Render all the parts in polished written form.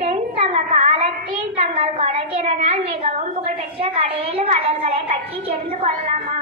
தென் சங்க காலத்தில் தங்கள் கொடைத்திறனால் மிகவும் புகழ்பெற்ற கடேழு வளர்களை பற்றி தெரிந்து கொள்ளலாமா?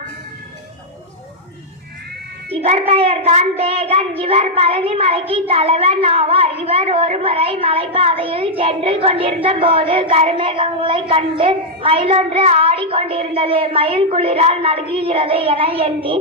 இவர் பெயர்தான் பேகன். இவர் பழனி மலைக்கு தலைவன் ஆவார். இவர் ஒரு முறை மலைப்பாதையில் சென்று கொண்டிருந்த போது கருமேகங்களை கண்டு மயிலொன்று ஆடிக்கொண்டிருந்தது. மயில் குளிரால் நடுங்குகிறது என எண்ணி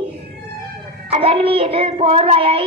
அதன் மீது போர்வையை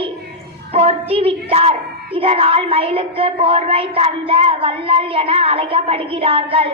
போர்த்தி விட்டார். இதனால் மயிலுக்கு போர்வை தந்த வள்ளல் என அழைக்கப்படுகிறார்கள்.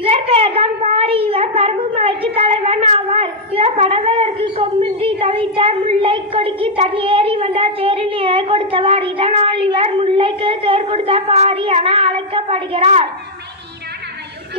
இவர் பெயர்தான் பாரி. இவர் பருவமலைக்கு தலைவன் ஆவார். இவர் படகுக்கு கொம்பின்றி தவித்த முல்லை கொடிக்கு தன் ஏறி வந்த தேரின் நிலை கொடுத்தவர். இதனால் இவர் முல்லைக்கு தேர் கொடுத்த பாரி என அழைக்கப்படுகிறார்.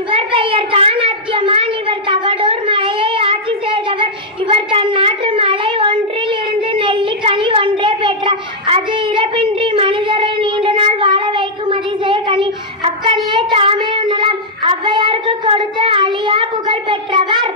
இவர் பெயர் தான் அத்தியமான். இவர் தகடூர் மலையை ஆட்சி செய்தவர். இவர் தன் நாட்டு மலை ஒன்றில் இருந்து நெல்லிக்கனி ஒன்றே பெற்றார். அது இறப்பின்றி மனிதரை நீண்ட நாள் வாழ வைக்கும் அதிசய கனி. அக்கனியை தாமே உண்ணலாம். ஔவையாருக்கு கொடுத்த அழியா புகழ் பெற்றவர்.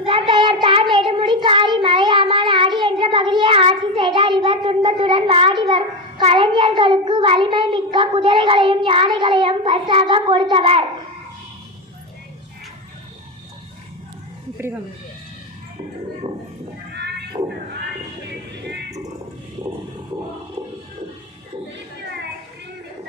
இவர் பெயர் தான் நெடுமுடி காரி. மலையாமல் ஆடி என்ற பகுதியை ஆட்சி செய்தார். இவர் துன்பத்துடன் வாடிவர் கலைஞர்களுக்கு வலிமை மிக்க குதிரைகளையும் யானைகளையும் பரிசாக கொடுத்தவர்.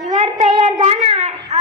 இவர் பெயர் தான்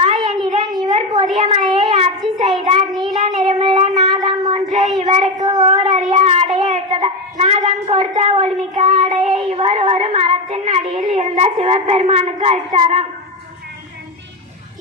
ஆயனிரன். இவர் பொதிய மலையை ஆட்சி செய்தார். நீல நிறமுள்ள நாகம் ஒன்று இவருக்கு ஓர் அரிய ஆடையை எடுத்தது. நாகம் கொடுத்த ஒளிமிக்க ஆடையை இவர் ஒரு மரத்தின் அடியில் இருந்த சிவபெருமானுக்கு அளித்தாராம்.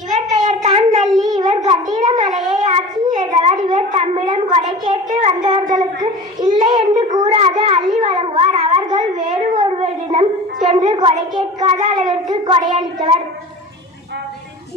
இவர் பெயர் தான் நல்லி. இவர் கட்டீர மலையை ஆட்சி செய்தவர். இவர் தம்மிடம் கொடை கேட்டு வந்தவர்களுக்கு இல்லை என்று கூறாது அள்ளி வழங்குவார். அவர்கள் வேறு ஒருவரிடம் சென்று கொடை கேட்காத அளவிற்கு கொடையளித்தவர்.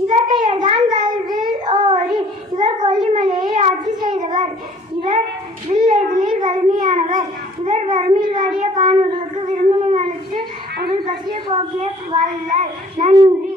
இவர் பெயர் தான் ஓரி. இவர் கொல்லிமலையை ஆட்சி செய்தவர். இவர் வில்லைகளில் வலிமையானவர். இவர் வறுமையில் வாடிய பாணர்களுக்கு விரும்பினை அளித்து அவர்கள் பசிய போக்கிய வள்ளல். நன்றி.